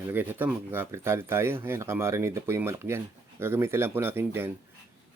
Nilagay sa ito, mag-apritado tayo. Ayan, nakamarinate na po yung manok dyan. Gagamitin lang po natin dyan,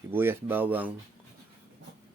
sibuyas, bawang,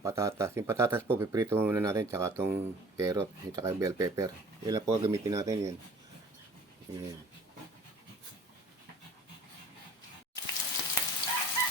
patatas. Yung patatas po, piprito muna natin, tsaka itong carrot, tsaka bell pepper. Yan lang po gagamitin natin yan. Ayan.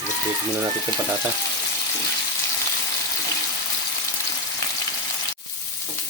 Piprito muna natin itong patatas.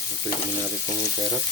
Piprito muna natin itong carrot.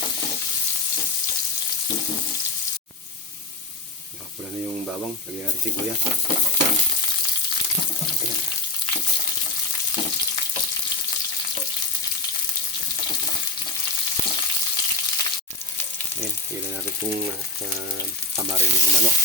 Nakapula na yung bawang, lagyan natin sibuyas. Ayan. Ayan, hila natin itong kamarin ng manok.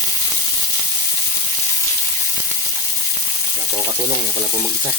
Kaya po katulong, yan pala po mag-isa.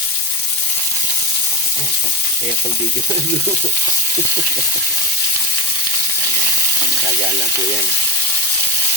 Kaya pang video na niluluto. Kayaan lang po yan.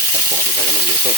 At po kasi pala magluto.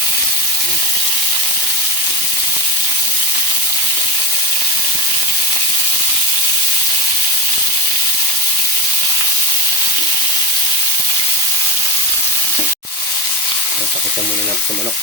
Pakitan muna natin sa manok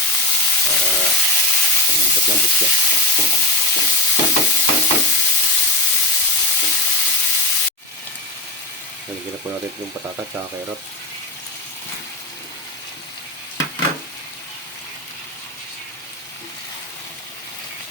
para lambot siya. Nalagyan na po natin yung patatas at carrot.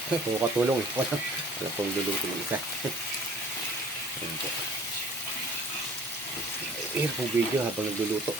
Kung katulong eh. Wala pong luluto ng isa. Ayan po. Ayan pong video habang nagluluto.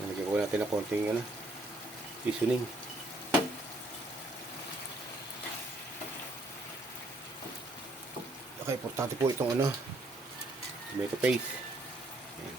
Nalagyan ko natin na konting seasoning. Okay, importante po itong tomato paste. Ayan.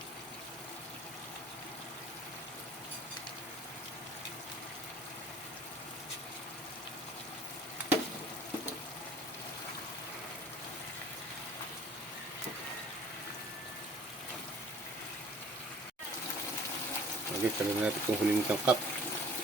Okay, sabi natin itong huling sangkap,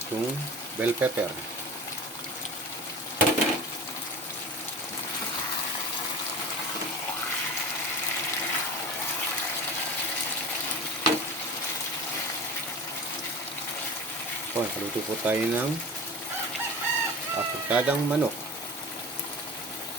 itong bell pepper. Okay, saluto po tayo ng asukadang manok.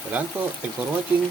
Salamat po, thanks for watching.